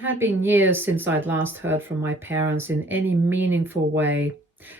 had been years since I'd last heard from my parents in any meaningful way.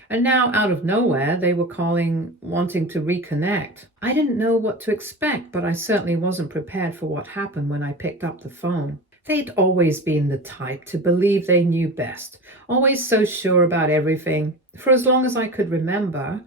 And now, out of nowhere, they were calling, wanting to reconnect. I didn't know what to expect, but I certainly wasn't prepared for what happened when I picked up the phone. They'd always been the type to believe they knew best, always so sure about everything. For as long as I could remember,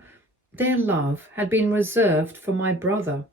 their love had been reserved for my brother,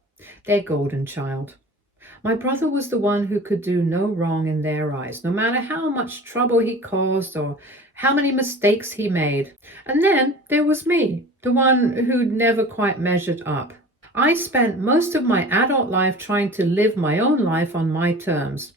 their golden child. My brother was the one who could do no wrong in their eyes, no matter how much trouble he caused or how many mistakes he made. And then there was me, the one who'd never quite measured up. I spent most of my adult life trying to live my own life on my terms,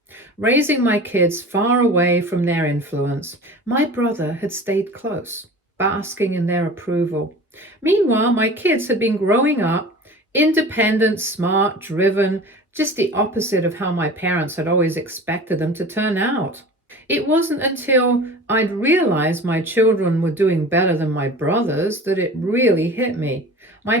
raising my kids far away from their influence. My brother had stayed close, basking in their approval. Meanwhile, my kids had been growing up, independent, smart, driven, just the opposite of how my parents had always expected them to turn out. It wasn't until I'd realized my children were doing better than my brothers that it really hit me. My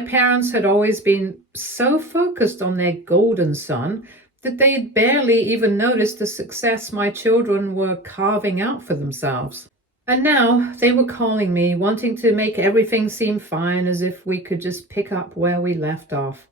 parents had always been so focused on their golden son that they had barely even noticed the success my children were carving out for themselves. And now they were calling me, wanting to make everything seem fine, as if we could just pick up where we left off.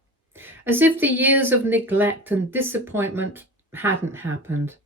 As if the years of neglect and disappointment hadn't happened.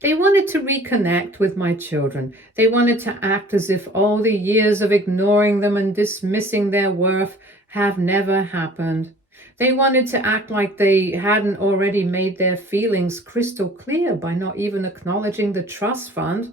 They wanted to reconnect with my children. They wanted to act as if all the years of ignoring them and dismissing their worth have never happened. They wanted to act like they hadn't already made their feelings crystal clear by not even acknowledging the trust fund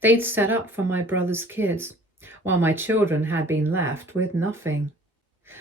they'd set up for my brother's kids, while my children had been left with nothing.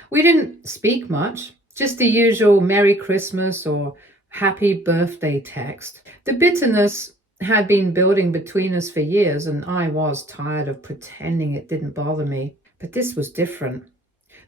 We didn't speak much, just the usual Merry Christmas or Happy Birthday text. The bitterness had been building between us for years, and I was tired of pretending it didn't bother me. But this was different.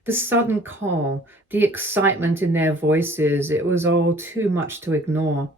The sudden call, the excitement in their voices, it was all too much to ignore.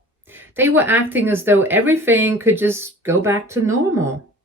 They were acting as though everything could just go back to normal.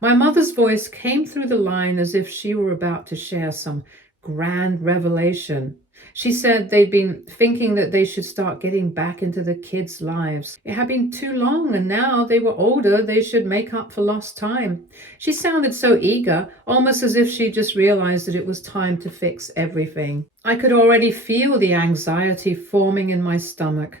My mother's voice came through the line as if she were about to share some grand revelation. She said they'd been thinking that they should start getting back into the kids' lives. It had been too long, and now they were older, they should make up for lost time. She sounded so eager, almost as if she just realized that it was time to fix everything. I could already feel the anxiety forming in my stomach.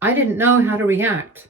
I didn't know how to react.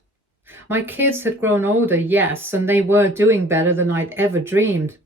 My kids had grown older, yes, and they were doing better than I'd ever dreamed.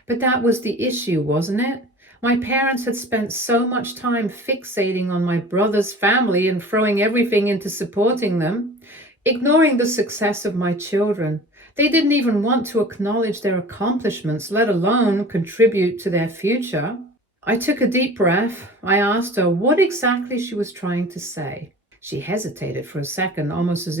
But that was the issue, wasn't it? My parents had spent so much time fixating on my brother's family and throwing everything into supporting them, ignoring the success of my children. They didn't even want to acknowledge their accomplishments, let alone contribute to their future. I took a deep breath. I asked her what exactly she was trying to say. She hesitated for a second, almost as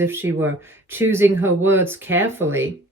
if she were choosing her words carefully.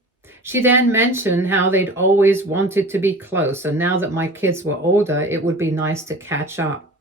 She then mentioned how they'd always wanted to be close, and now that my kids were older, it would be nice to catch up,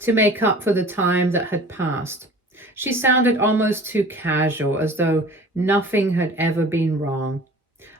to make up for the time that had passed. She sounded almost too casual, as though nothing had ever been wrong.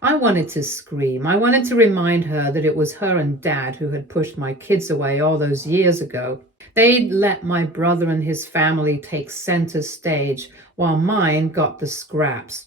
I wanted to scream. I wanted to remind her that it was her and Dad who had pushed my kids away all those years ago. They'd let my brother and his family take center stage, while mine got the scraps.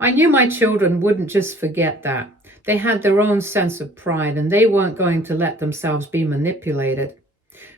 I knew my children wouldn't just forget that. They had their own sense of pride, and they weren't going to let themselves be manipulated.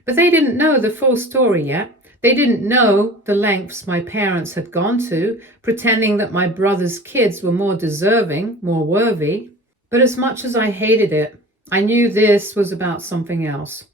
But they didn't know the full story yet. They didn't know the lengths my parents had gone to, pretending that my brother's kids were more deserving, more worthy. But as much as I hated it, I knew this was about something else.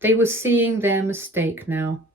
They were seeing their mistake now.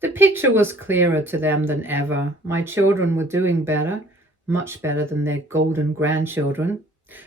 The picture was clearer to them than ever. My children were doing better. Much better than their golden grandchildren.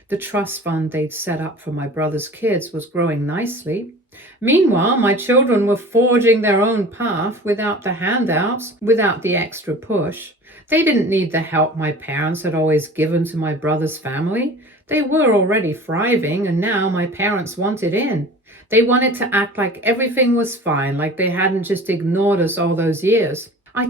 The trust fund they'd set up for my brother's kids was growing nicely. Meanwhile, my children were forging their own path without the handouts, without the extra push. They didn't need the help my parents had always given to my brother's family. They were already thriving, and now my parents wanted in. They wanted to act like everything was fine, like they hadn't just ignored us all those years. I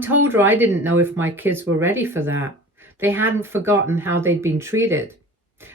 told her I didn't know if my kids were ready for that. They hadn't forgotten how they'd been treated.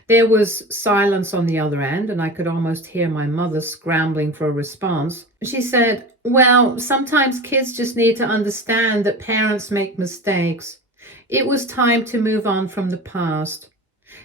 There was silence on the other end, and I could almost hear my mother scrambling for a response. She said, "Well, sometimes kids just need to understand that parents make mistakes. It was time to move on from the past.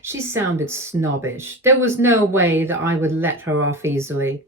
She sounded snobbish. There was no way that I would let her off easily.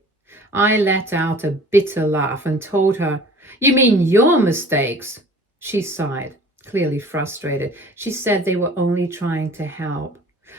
I let out a bitter laugh and told her, "You mean your mistakes?" She sighed, clearly frustrated. She said they were only trying to help.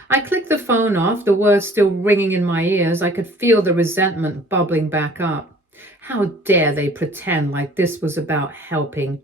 I clicked the phone off, the words still ringing in my ears. I could feel the resentment bubbling back up. How dare they pretend like this was about helping?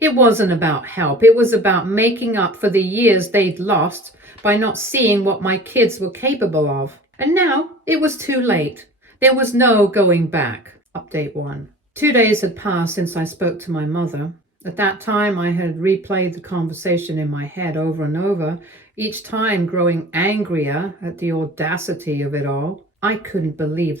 It wasn't about help. It was about making up for the years they'd lost by not seeing what my kids were capable of. And now it was too late. There was no going back. Update 1. 2 days had passed since I spoke to my mother. At that time, I had replayed the conversation in my head over and over, each time growing angrier at the audacity of it all. I couldn't believe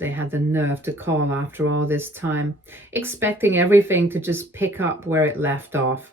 they had the nerve to call after all this time, expecting everything to just pick up where it left off.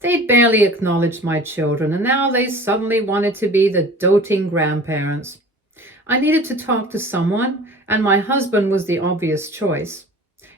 They'd barely acknowledged my children, and now they suddenly wanted to be the doting grandparents. I needed to talk to someone, and my husband was the obvious choice.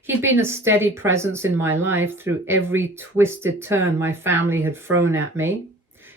He'd been a steady presence in my life through every twisted turn my family had thrown at me.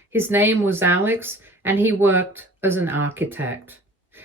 His name was Alex, and he worked as an architect.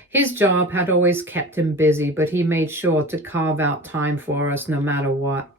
His job had always kept him busy, but he made sure to carve out time for us no matter what.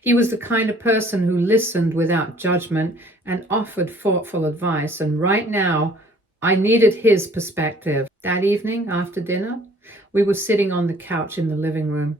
He was the kind of person who listened without judgment and offered thoughtful advice, and right now, I needed his perspective. That evening, after dinner, we were sitting on the couch in the living room.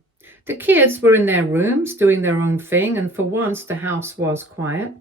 The kids were in their rooms doing their own thing, and for once the house was quiet.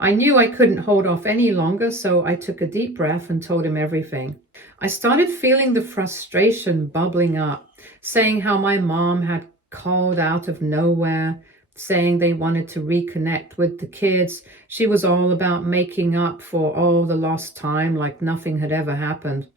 I knew I couldn't hold off any longer, so I took a deep breath and told him everything. I started feeling the frustration bubbling up, saying how my mom had called out of nowhere, saying they wanted to reconnect with the kids. She was all about making up for all the lost time like nothing had ever happened.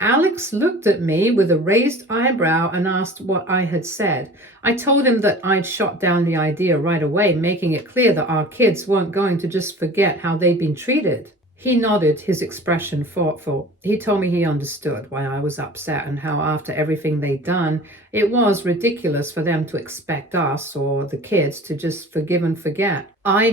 Alex looked at me with a raised eyebrow and asked what I had said. I told him that I'd shot down the idea right away, making it clear that our kids weren't going to just forget how they'd been treated. He nodded, his expression thoughtful. He told me he understood why I was upset and how after everything they'd done, it was ridiculous for them to expect us or the kids to just forgive and forget. I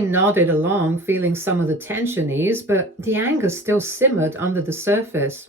nodded along, feeling some of the tension ease, but the anger still simmered under the surface.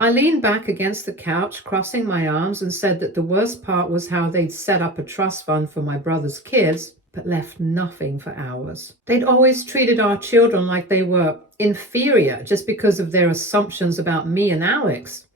I leaned back against the couch, crossing my arms, and said that the worst part was how they'd set up a trust fund for my brother's kids, but left nothing for ours. They'd always treated our children like they were inferior just because of their assumptions about me and Alex.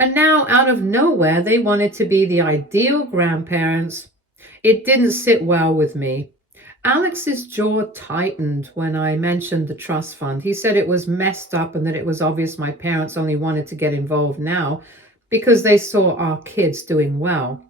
And now, out of nowhere, they wanted to be the ideal grandparents. It didn't sit well with me. Alex's jaw tightened when I mentioned the trust fund. He said it was messed up and that it was obvious my parents only wanted to get involved now because they saw our kids doing well,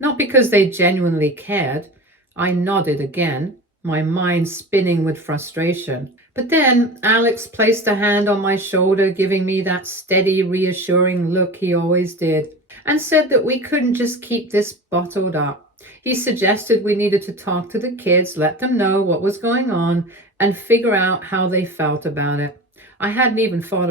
not because they genuinely cared. I nodded again, my mind spinning with frustration. But then Alex placed a hand on my shoulder, giving me that steady, reassuring look he always did, and said that we couldn't just keep this bottled up. He suggested we needed to talk to the kids, let them know what was going on, and figure out how they felt about it. I hadn't even thought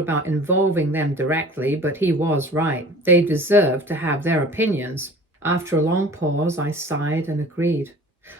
about involving them directly, but he was right. They deserved to have their opinions. After a long pause, I sighed and agreed.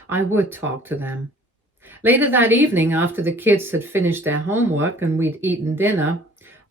I would talk to them. Later that evening, after the kids had finished their homework and we'd eaten dinner,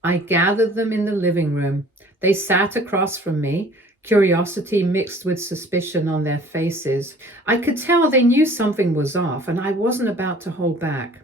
I gathered them in the living room. They sat across from me, curiosity mixed with suspicion on their faces. I could tell they knew something was off, and I wasn't about to hold back.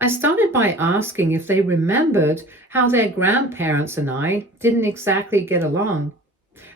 I started by asking if they remembered how their grandparents and I didn't exactly get along.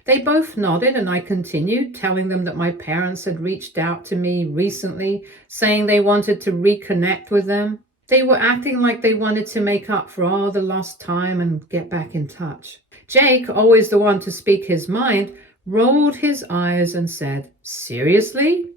They both nodded, and I continued, telling them that my parents had reached out to me recently, saying they wanted to reconnect with them. They were acting like they wanted to make up for all the lost time and get back in touch. Jake, always the one to speak his mind, rolled his eyes and said, "Seriously?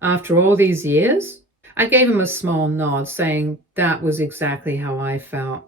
After all these years?" I gave him a small nod, saying that was exactly how I felt.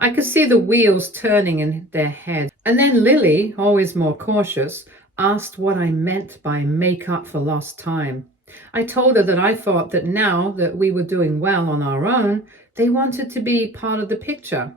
I could see the wheels turning in their heads. And then Lily, always more cautious, asked what I meant by make up for lost time. I told her that I thought that now that we were doing well on our own, they wanted to be part of the picture.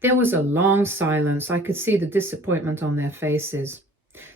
There was a long silence. I could see the disappointment on their faces.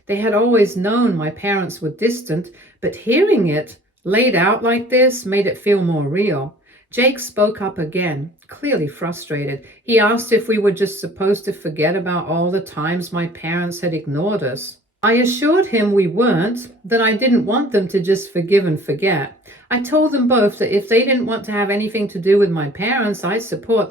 They had always known my parents were distant, but hearing it laid out like this made it feel more real. Jake spoke up again, clearly frustrated. He asked if we were just supposed to forget about all the times my parents had ignored us. I assured him we weren't, that I didn't want them to just forgive and forget. I told them both that if they didn't want to have anything to do with my parents, I'd support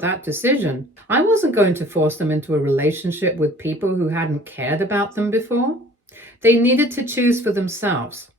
that decision. I wasn't going to force them into a relationship with people who hadn't cared about them before. They needed to choose for themselves.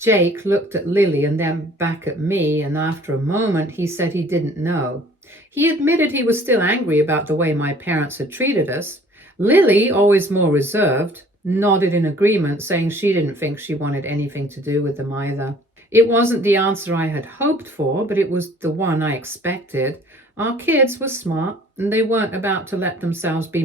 Jake looked at Lily and then back at me, and after a moment he said he didn't know. He admitted he was still angry about the way my parents had treated us. Lily, always more reserved, nodded in agreement, saying she didn't think she wanted anything to do with them either. It wasn't the answer I had hoped for, but it was the one I expected. Our kids were smart, and they weren't about to let themselves be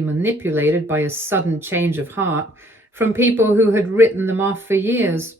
manipulated by a sudden change of heart from people who had written them off for years.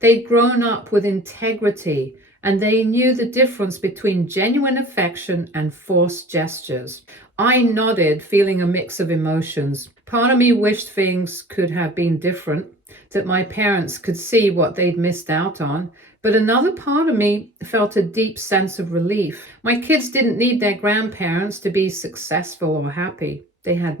They'd grown up with integrity, and they knew the difference between genuine affection and forced gestures. I nodded, feeling a mix of emotions. Part of me wished things could have been different, that my parents could see what they'd missed out on, but another part of me felt a deep sense of relief. My kids didn't need their grandparents to be successful or happy. They had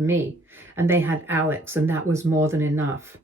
me, and they had Alex, and that was more than enough.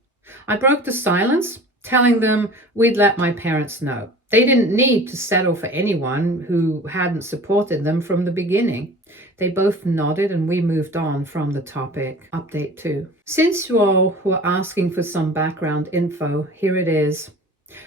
I broke the silence, telling them we'd let my parents know. They didn't need to settle for anyone who hadn't supported them from the beginning. They both nodded and we moved on from the topic. Update 2. Since you all were asking for some background info, here it is.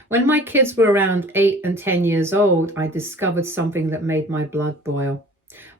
When my kids were around 8 and 10 years old, I discovered something that made my blood boil.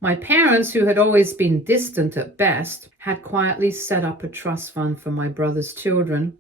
My parents, who had always been distant at best, had quietly set up a trust fund for my brother's children,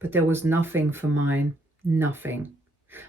but there was nothing for mine. Nothing.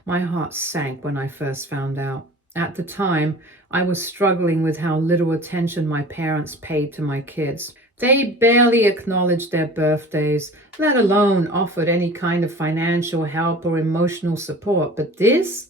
My heart sank when I first found out. At the time, I was struggling with how little attention my parents paid to my kids. They barely acknowledged their birthdays, let alone offered any kind of financial help or emotional support. But this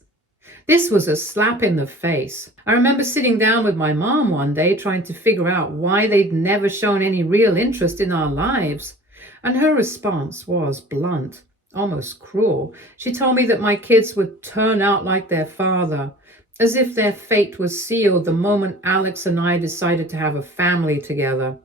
was a slap in the face. I remember sitting down with my mom one day trying to figure out why they'd never shown any real interest in our lives. And her response was blunt, almost cruel. She told me that my kids would turn out like their father, as if their fate was sealed the moment Alex and I decided to have a family together.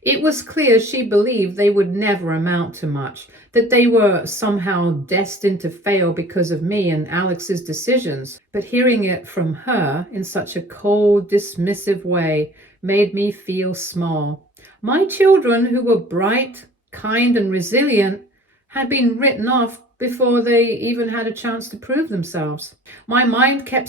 It was clear she believed they would never amount to much, that they were somehow destined to fail because of me and Alex's decisions. But hearing it from her in such a cold, dismissive way made me feel small. My children, who were bright, kind, and resilient, had been written off before they even had a chance to prove themselves. My mind kept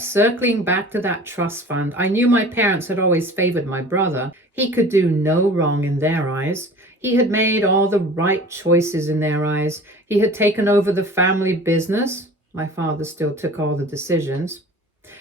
circling back to that trust fund. I knew my parents had always favored my brother. He could do no wrong in their eyes. He had made all the right choices in their eyes. He had taken over the family business. My father still took all the decisions.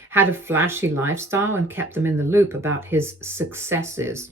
Had a flashy lifestyle and kept them in the loop about his successes.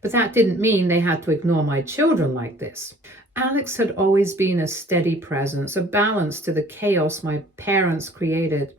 But that didn't mean they had to ignore my children like this. Alex had always been a steady presence, a balance to the chaos my parents created.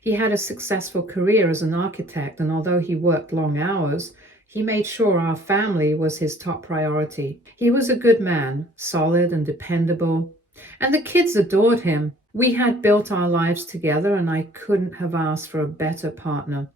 He had a successful career as an architect, and although he worked long hours, he made sure our family was his top priority. He was a good man, solid and dependable, and the kids adored him. We had built our lives together, and I couldn't have asked for a better partner.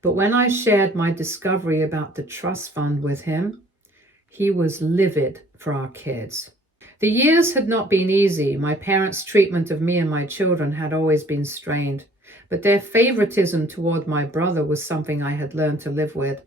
But when I shared my discovery about the trust fund with him, he was livid for our kids. The years had not been easy. My parents' treatment of me and my children had always been strained, but their favoritism toward my brother was something I had learned to live with.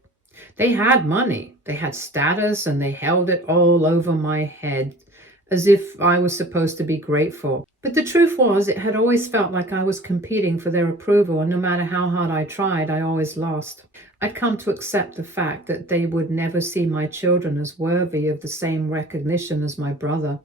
They had money, they had status, and they held it all over my head, as if I was supposed to be grateful. But the truth was, it had always felt like I was competing for their approval, and no matter how hard I tried, I always lost. I'd come to accept the fact that they would never see my children as worthy of the same recognition as my brother.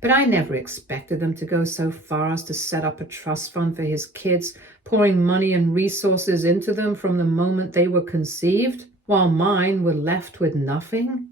But I never expected them to go so far as to set up a trust fund for his kids, pouring money and resources into them from the moment they were conceived, while mine were left with nothing.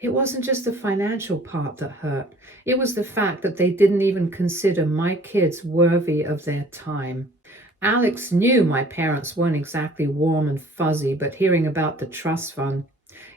It wasn't just the financial part that hurt. It was the fact that they didn't even consider my kids worthy of their time. Alex knew my parents weren't exactly warm and fuzzy, but hearing about the trust fund,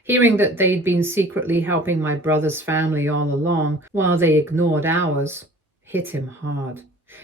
hearing that they'd been secretly helping my brother's family all along while they ignored ours, hit him hard.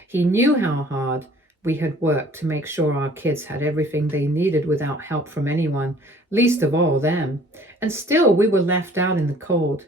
He knew how hard. We had worked to make sure our kids had everything they needed without help from anyone, least of all them. And still we were left out in the cold.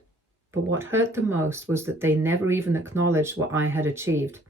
But what hurt the most was that they never even acknowledged what I had achieved.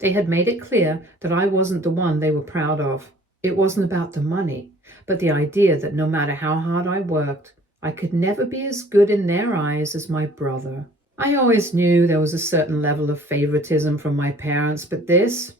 They had made it clear that I wasn't the one they were proud of. It wasn't about the money, but the idea that no matter how hard I worked, I could never be as good in their eyes as my brother. I always knew there was a certain level of favoritism from my parents, but this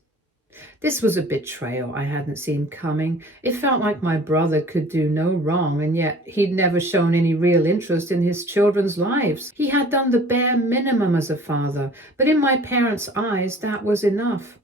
was a betrayal I hadn't seen coming. It felt like my brother could do no wrong, and yet he'd never shown any real interest in his children's lives. He had done the bare minimum as a father, but in my parents' eyes, that was enough.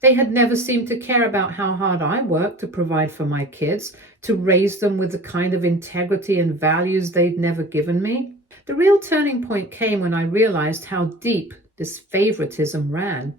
They had never seemed to care about how hard I worked to provide for my kids, to raise them with the kind of integrity and values they'd never given me. The real turning point came when I realized how deep this favoritism ran.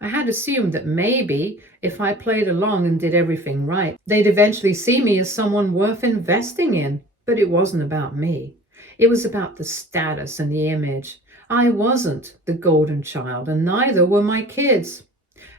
I had assumed that maybe if I played along and did everything right, they'd eventually see me as someone worth investing in. But it wasn't about me. It was about the status and the image. I wasn't the golden child, and neither were my kids.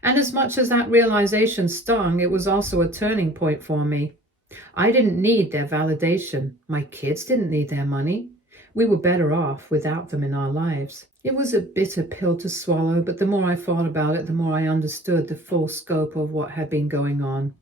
And as much as that realization stung, it was also a turning point for me. I didn't need their validation. My kids didn't need their money. We were better off without them in our lives. It was a bitter pill to swallow, but the more I thought about it, the more I understood the full scope of what had been going on.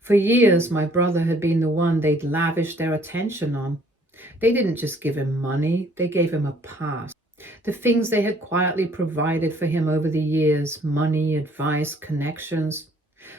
For years, my brother had been the one they'd lavished their attention on. They didn't just give him money, they gave him a past. The things they had quietly provided for him over the years, money, advice, connections,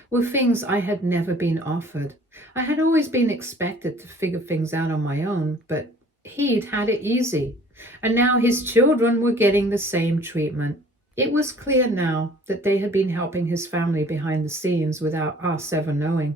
were things I had never been offered. I had always been expected to figure things out on my own, but he'd had it easy, and now his children were getting the same treatment. It was clear now that they had been helping his family behind the scenes without us ever knowing,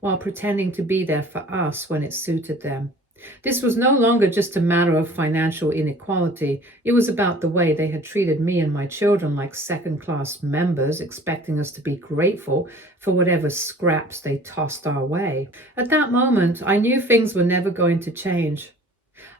while pretending to be there for us when it suited them. This was no longer just a matter of financial inequality. It was about the way they had treated me and my children like second-class members, expecting us to be grateful for whatever scraps they tossed our way. At that moment, I knew things were never going to change.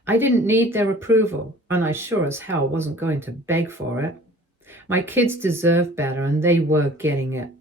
I didn't need their approval, and I sure as hell wasn't going to beg for it. My kids deserved better, and they were getting it.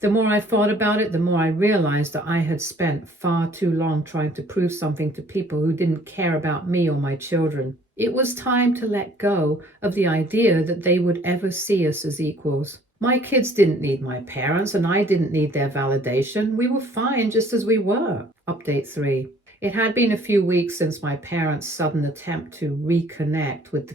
The more I thought about it, the more I realized that I had spent far too long trying to prove something to people who didn't care about me or my children. It was time to let go of the idea that they would ever see us as equals. My kids didn't need my parents, and I didn't need their validation. We were fine just as we were. Update 3. It had been a few weeks since my parents' sudden attempt to reconnect with the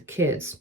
kids.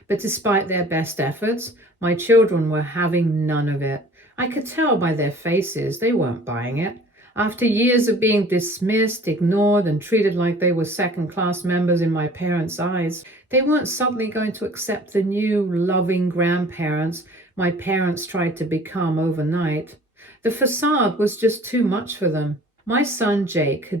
But despite their best efforts, my children were having none of it. I could tell by their faces they weren't buying it. After years of being dismissed, ignored, and treated like they were second-class members in my parents' eyes, they weren't suddenly going to accept the new, loving grandparents my parents tried to become overnight. The facade was just too much for them. My son Jake had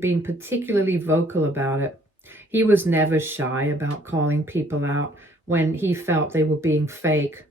been particularly vocal about it. He was never shy about calling people out when he felt they were being fake.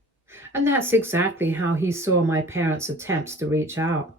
And that's exactly how he saw my parents' attempts to reach out.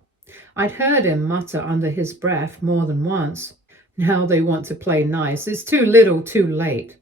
I'd heard him mutter under his breath more than once, "Now they want to play nice. It's too little, too late."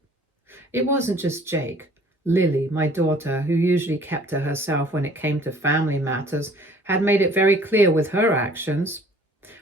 It wasn't just Jake. Lily, my daughter, who usually kept to herself when it came to family matters, had made it very clear with her actions.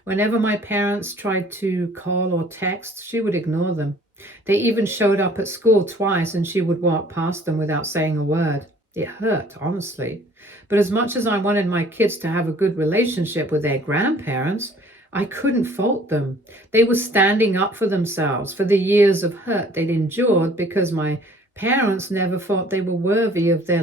Whenever my parents tried to call or text, she would ignore them. They even showed up at school twice, and she would walk past them without saying a word. It hurt, honestly. But as much as I wanted my kids to have a good relationship with their grandparents, I couldn't fault them. They were standing up for themselves, for the years of hurt they'd endured because my parents never thought they were worthy of their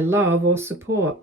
love or support.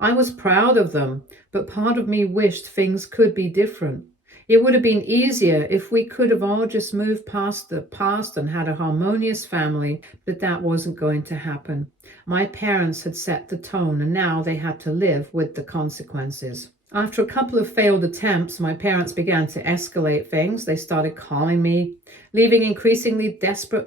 I was proud of them, but part of me wished things could be different. It would have been easier if we could have all just moved past the past and had a harmonious family, but that wasn't going to happen. My parents had set the tone, and now they had to live with the consequences. After a couple of failed attempts, my parents began to escalate things. They started calling me, leaving increasingly desperate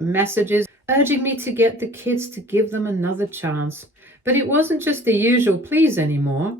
messages, urging me to get the kids to give them another chance. But it wasn't just the usual pleas anymore.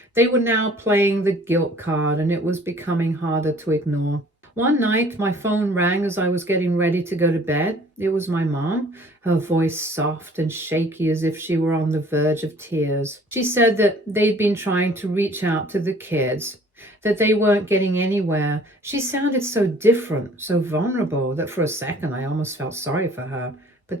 They were now playing the guilt card, and it was becoming harder to ignore. One night, my phone rang as I was getting ready to go to bed. It was my mom, her voice soft and shaky as if she were on the verge of tears. She said that they'd been trying to reach out to the kids, that they weren't getting anywhere. She sounded so different, so vulnerable, that for a second I almost felt sorry for her. But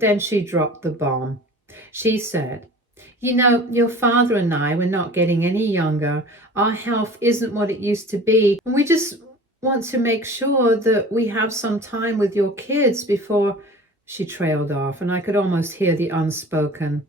then she dropped the bomb. She said, "You know, your father and I were not getting any younger. Our health isn't what it used to be. And we just want to make sure that we have some time with your kids before—" She trailed off, and I could almost hear the unspoken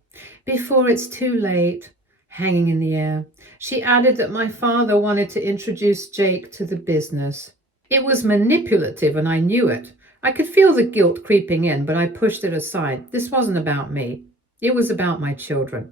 "before it's too late" hanging in the air. She added that my father wanted to introduce Jake to the business. It was manipulative, and I knew it. I could feel the guilt creeping in, but I pushed it aside. This wasn't about me. It was about my children.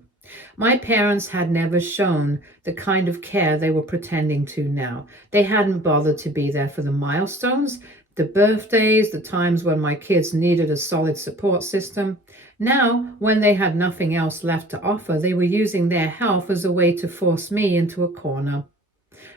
My parents had never shown the kind of care they were pretending to now. They hadn't bothered to be there for the milestones, the birthdays, the times when my kids needed a solid support system. Now, when they had nothing else left to offer, they were using their health as a way to force me into a corner.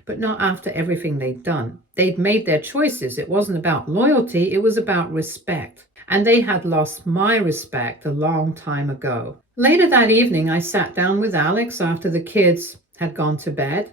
But not after everything they'd done. They'd made their choices. It wasn't about loyalty, it was about respect. And they had lost my respect a long time ago. Later that evening, I sat down with Alex after the kids had gone to bed.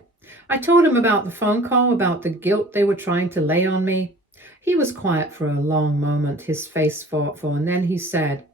I told him about the phone call, about the guilt they were trying to lay on me. He was quiet for a long moment, his face thoughtful, and then he said,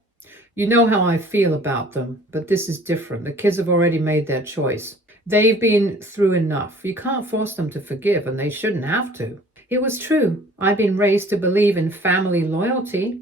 "You know how I feel about them, but this is different. The kids have already made their choice. They've been through enough. You can't force them to forgive, and they shouldn't have to." It was true. I'd been raised to believe in family loyalty,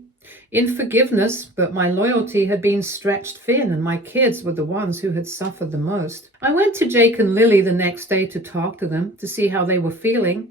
in forgiveness, but my loyalty had been stretched thin, and my kids were the ones who had suffered the most. I went to Jake and Lily the next day to talk to them, to see how they were feeling.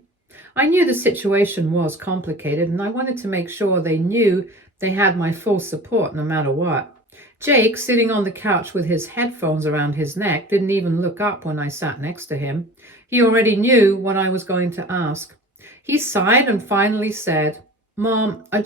I knew the situation was complicated, and I wanted to make sure they knew they had my full support no matter what. Jake, sitting on the couch with his headphones around his neck, didn't even look up when I sat next to him. He already knew what I was going to ask. He sighed and finally said, "Mom, I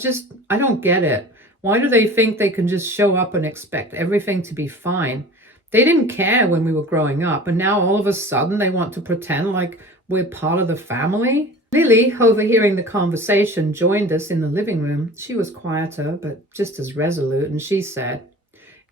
don't get it. Why do they think they can just show up and expect everything to be fine? They didn't care when we were growing up, and now all of a sudden they want to pretend like we're part of the family?" Lily, overhearing the conversation, joined us in the living room. She was quieter, but just as resolute, and she said,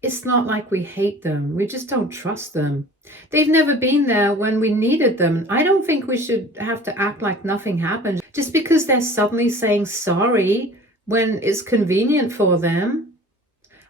"It's not like we hate them. We just don't trust them. They've never been there when we needed them. I don't think we should have to act like nothing happened just because they're suddenly saying sorry when it's convenient for them."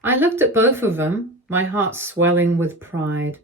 I looked at both of them, my heart swelling with pride.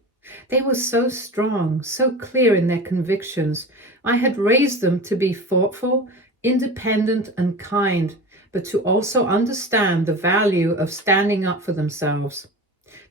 They were so strong, so clear in their convictions. I had raised them to be thoughtful, independent, and kind, but to also understand the value of standing up for themselves.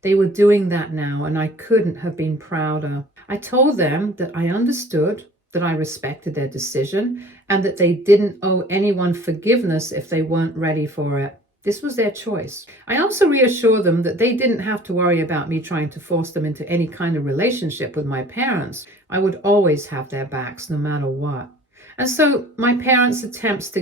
They were doing that now, and I couldn't have been prouder. I told them that I understood, that I respected their decision, and that they didn't owe anyone forgiveness if they weren't ready for it. This was their choice. I also reassured them that they didn't have to worry about me trying to force them into any kind of relationship with my parents. I would always have their backs, no matter what. And so my parents' attempts to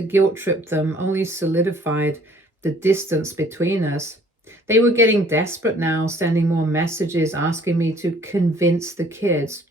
guilt trip them only solidified the distance between us. They were getting desperate now, sending more messages asking me to convince the kids.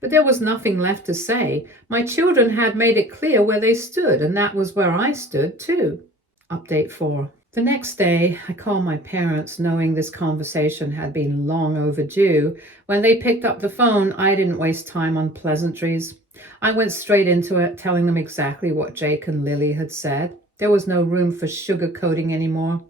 But there was nothing left to say. My children had made it clear where they stood, and that was where I stood too. Update 4. The next day, I called my parents, knowing this conversation had been long overdue. When they picked up the phone, I didn't waste time on pleasantries. I went straight into it, telling them exactly what Jake and Lily had said. There was no room for sugarcoating anymore.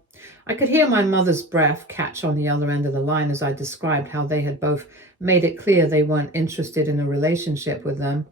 I could hear my mother's breath catch on the other end of the line as I described how they had both made it clear they weren't interested in a relationship with them.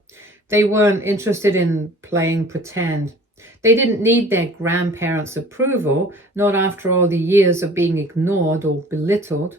They weren't interested in playing pretend. They didn't need their grandparents' approval, not after all the years of being ignored or belittled.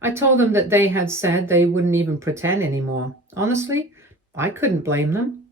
I told them that they had said they wouldn't even pretend anymore. Honestly, I couldn't blame them.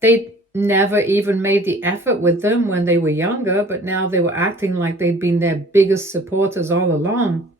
They'd never even made the effort with them when they were younger, but now they were acting like they'd been their biggest supporters all along.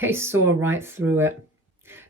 They saw right through it.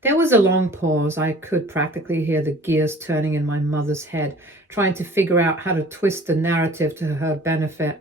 There was a long pause. I could practically hear the gears turning in my mother's head, trying to figure out how to twist the narrative to her benefit.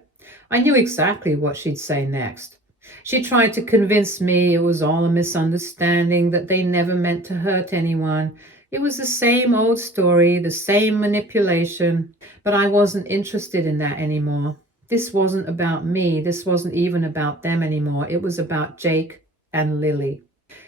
I knew exactly what she'd say next. She tried to convince me it was all a misunderstanding, that they never meant to hurt anyone. It was the same old story, the same manipulation, but I wasn't interested in that anymore. This wasn't about me. This wasn't even about them anymore. It was about Jake and Lily.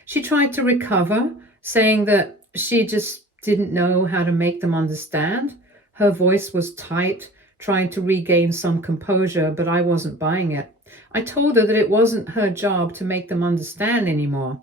She tried to recover, saying that she just didn't know how to make them understand. Her voice was tight, trying to regain some composure, but I wasn't buying it. I told her that it wasn't her job to make them understand anymore.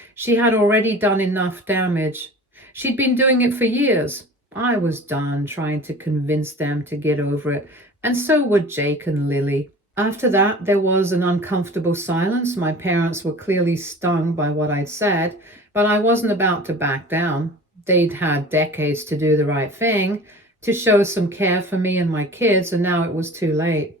She had already done enough damage. She'd been doing it for years. I was done trying to convince them to get over it, and so were Jake and Lily. After that, there was an uncomfortable silence. My parents were clearly stung by what I'd said, but I wasn't about to back down. They'd had decades to do the right thing, to show some care for me and my kids, and now it was too late.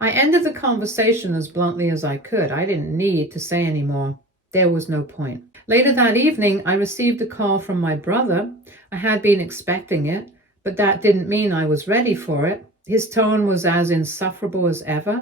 I ended the conversation as bluntly as I could. I didn't need to say any more. There was no point. Later that evening, I received a call from my brother. I had been expecting it, but that didn't mean I was ready for it. His tone was as insufferable as ever,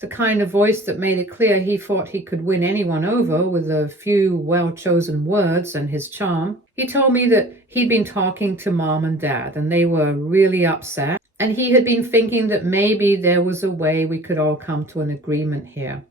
the kind of voice that made it clear he thought he could win anyone over with a few well-chosen words and his charm. He told me that he'd been talking to Mom and Dad, and they were really upset, and he had been thinking that maybe there was a way we could all come to an agreement here.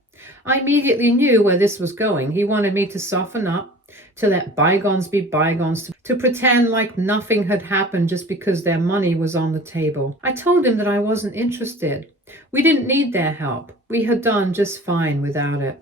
I immediately knew where this was going. He wanted me to soften up, to let bygones be bygones, to pretend like nothing had happened just because their money was on the table. I told him that I wasn't interested. We didn't need their help. We had done just fine without it.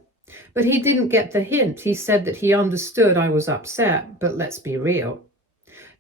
But he didn't get the hint. He said that he understood I was upset, but let's be real.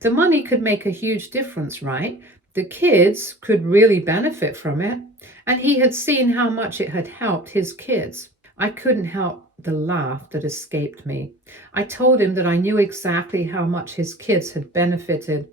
The money could make a huge difference, right? The kids could really benefit from it, and he had seen how much it had helped his kids. I couldn't help the laugh that escaped me. I told him that I knew exactly how much his kids had benefited.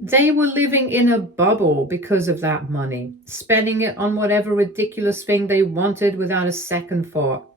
They were living in a bubble because of that money, spending it on whatever ridiculous thing they wanted without a second thought.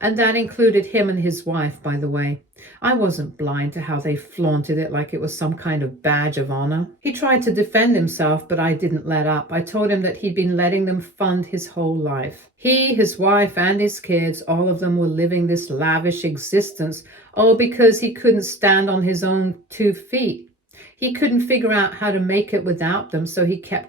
And that included him and his wife, by the way. I wasn't blind to how they flaunted it like it was some kind of badge of honor. He tried to defend himself, but I didn't let up. I told him that he'd been letting them fund his whole life. He, his wife, and his kids, all of them were living this lavish existence, all because he couldn't stand on his own 2 feet. He couldn't figure out how to make it without them, so he kept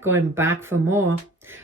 going back for more.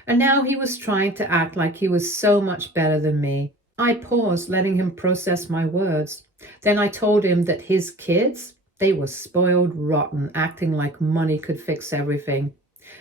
And now he was trying to act like he was so much better than me. I paused, letting him process my words. Then I told him that his kids, they were spoiled rotten, acting like money could fix everything.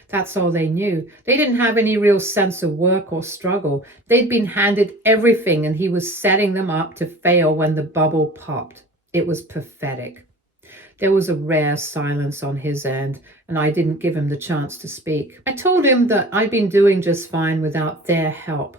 That's all they knew. They didn't have any real sense of work or struggle. They'd been handed everything, and he was setting them up to fail when the bubble popped. It was pathetic. There was a rare silence on his end, and I didn't give him the chance to speak. I told him that I'd been doing just fine without their help.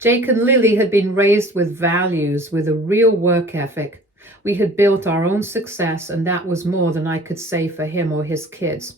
Jake and Lily had been raised with values, with a real work ethic. We had built our own success, and that was more than I could say for him or his kids.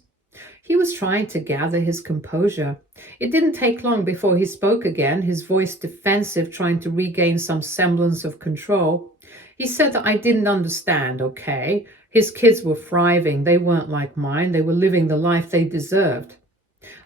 He was trying to gather his composure. It didn't take long before he spoke again, his voice defensive, trying to regain some semblance of control. He said that I didn't understand, okay? His kids were thriving. They weren't like mine. They were living the life they deserved.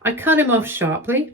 I cut him off sharply.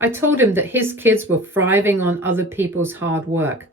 I told him that his kids were thriving on other people's hard work.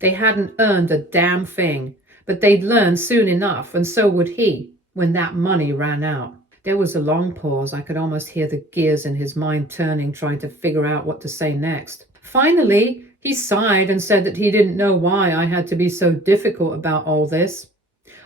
They hadn't earned a damn thing, but they'd learn soon enough, and so would he, when that money ran out. There was a long pause. I could almost hear the gears in his mind turning, trying to figure out what to say next. Finally, he sighed and said that he didn't know why I had to be so difficult about all this.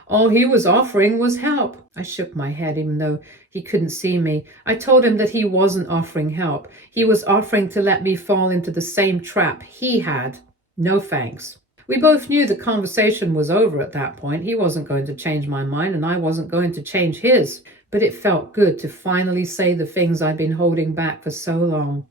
All he was offering was help. I shook my head, even though he couldn't see me. I told him that he wasn't offering help. He was offering to let me fall into the same trap he had. No thanks. We both knew the conversation was over at that point. He wasn't going to change my mind, and I wasn't going to change his. But it felt good to finally say the things I'd been holding back for so long.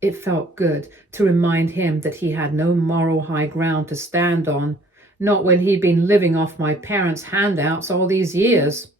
It felt good to remind him that he had no moral high ground to stand on, not when he'd been living off my parents' handouts all these years.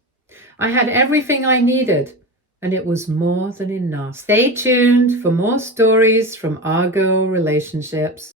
I had everything I needed, and it was more than enough. Stay tuned for more stories from our girl relationships.